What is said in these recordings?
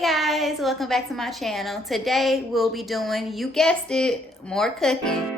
Hey guys, welcome back to my channel. Today we'll be doing, you guessed it, more cooking.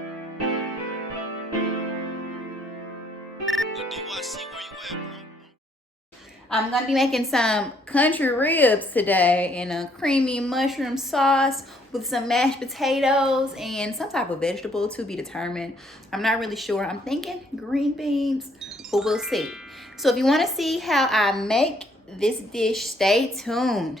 I'm gonna be making some country ribs today in a creamy mushroom sauce with some mashed potatoes and some type of vegetable to be determined. I'm not really sure. I'm thinking green beans, but we'll see. So if you want to see how I make this dish, stay tuned.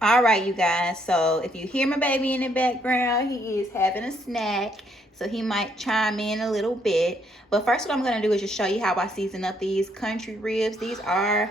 All right, you guys, so if you hear my baby in the background, he is having a snack, so he might chime in a little bit. But first, what I'm going to do is just show you how I season up these country ribs. These are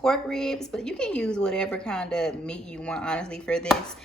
pork ribs, but you can use whatever kind of meat you want, honestly, for this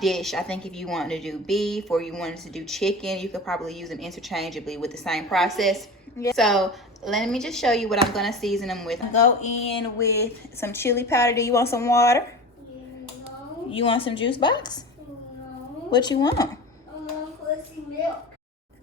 dish. I think if you want to do beef or you wanted to do chicken, you could probably use them interchangeably with the same process. Yeah. So let me just show you what I'm going to season them with. Go in with some chili powder. Do you want some water? No. You want some juice box? No. What you want? I want milk.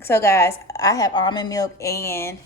So guys, I have almond milk and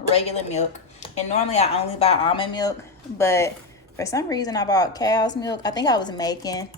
regular milk. And normally I only buy almond milk, but for some reason I bought cow's milk. I think I was making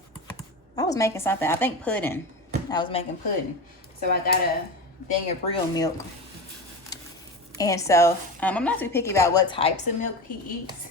something. I think pudding. I was making pudding. So I got a thing of real milk. And so I'm not too picky about what types of milk he eats,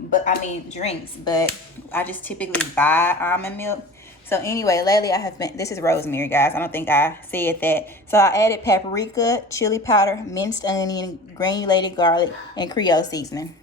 but I mean drinks, but I just typically buy almond milk. So anyway, lately I have been, this is rosemary, guys. I don't think I said that. So I added paprika, chili powder, minced onion, granulated garlic, and Creole seasoning,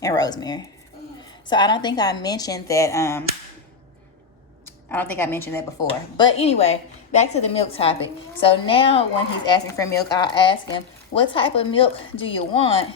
and rosemary. So I don't think I mentioned that, before. But anyway, back to the milk topic. So now when he's asking for milk, I'll ask him, what type of milk do you want?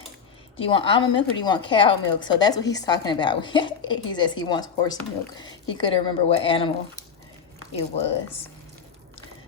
Do you want almond milk or do you want cow milk? So that's what he's talking about. He says he wants horse milk. He couldn't remember what animal it was.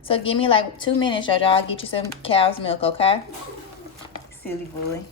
So give me like 2 minutes, y'all. I'll get you some cow's milk, okay? Silly boy.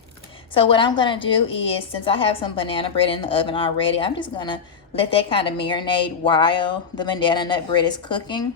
So what I'm going to do is, since I have some banana bread in the oven already, I'm just going to let that kind of marinate while the banana nut bread is cooking.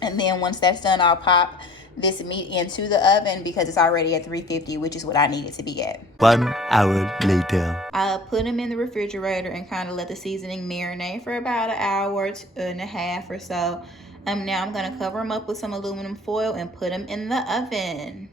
And then once that's done, I'll pop this meat into the oven because it's already at 350, which is what I need it to be at. 1 hour later. I'll put them in the refrigerator and kind of let the seasoning marinate for about an hour and a half or so. Now I'm going to cover them up with some aluminum foil and put them in the oven.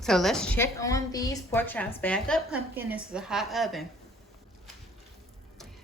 So let's check on these pork chops. Back up, pumpkin. This is a hot oven.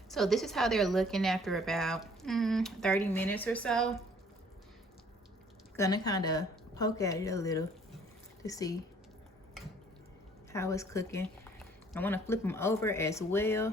So this is how they're looking after about 30 minutes or so. Gonna kind of poke at it a little to see how it's cooking. I want to flip them over as well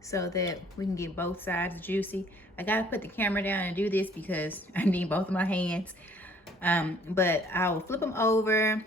so that we can get both sides juicy. I gotta put the camera down and do this because I need both of my hands. But I will flip them over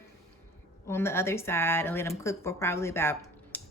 on the other side and let them cook for probably about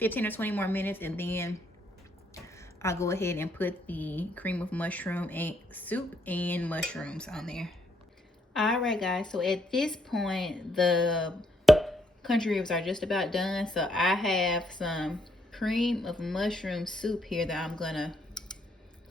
15 or 20 more minutes, and then I'll go ahead and put the cream of mushroom and soup and mushrooms on there. All right, guys, so at this point, the country ribs are just about done. So I have some cream of mushroom soup here that I'm gonna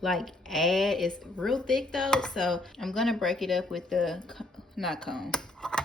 like add. It's real thick though, so I'm gonna break it up with the,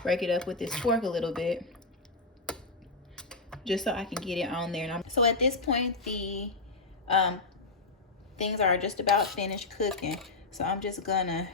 break it up with this fork a little bit, just so I can get it on there. So at this point, the things are just about finished cooking. So I'm just gonna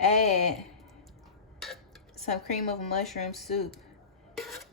add some cream of mushroom soup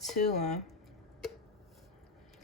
to them.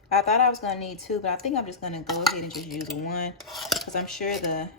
I thought I was gonna need 2, but I think I'm just gonna go ahead and just use 1 because I'm sure the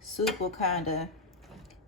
soup will kind of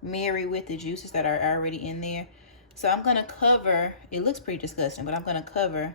marry with the juices that are already in there. So I'm gonna cover, it looks pretty disgusting, but I'm gonna cover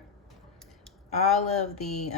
all of the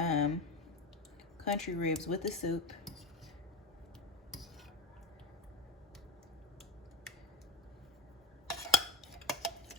country ribs with the soup.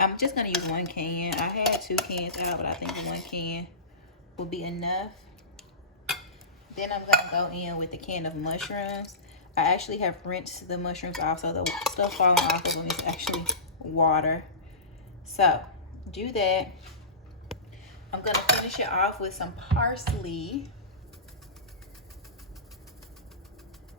I'm just gonna use 1 can. I had 2 cans out, but I think 1 can will be enough. Then I'm gonna go in with the can of mushrooms. I actually have rinsed the mushrooms off, so the stuff falling off of them is actually water. So do that. I'm gonna finish it off with some parsley.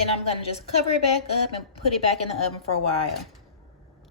then I'm gonna just cover it back up and put it back in the oven for a while.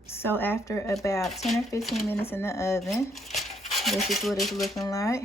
So after about 10 or 15 minutes in the oven, this is what it's looking like.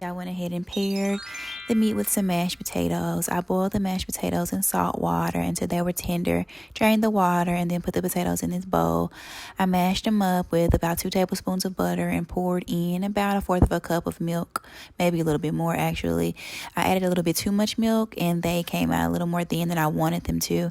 I went ahead and paired the meat with some mashed potatoes. I boiled the mashed potatoes in salt water until they were tender, drained the water, and then put the potatoes in this bowl. I mashed them up with about 2 tablespoons of butter and poured in about 1/4 of a cup of milk, maybe a little bit more actually. I added a little bit too much milk and they came out a little more thin than I wanted them to.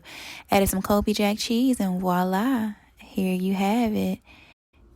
Added some Colby Jack cheese and voila, here you have it.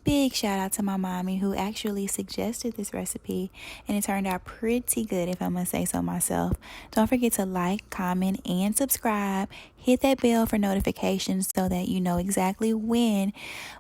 Big shout out to my mommy who actually suggested this recipe, and it turned out pretty good if I must say so myself. Don't forget to like, comment, and subscribe. Hit that bell for notifications so that you know exactly when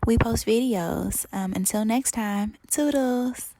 we post videos. Until next time, toodles.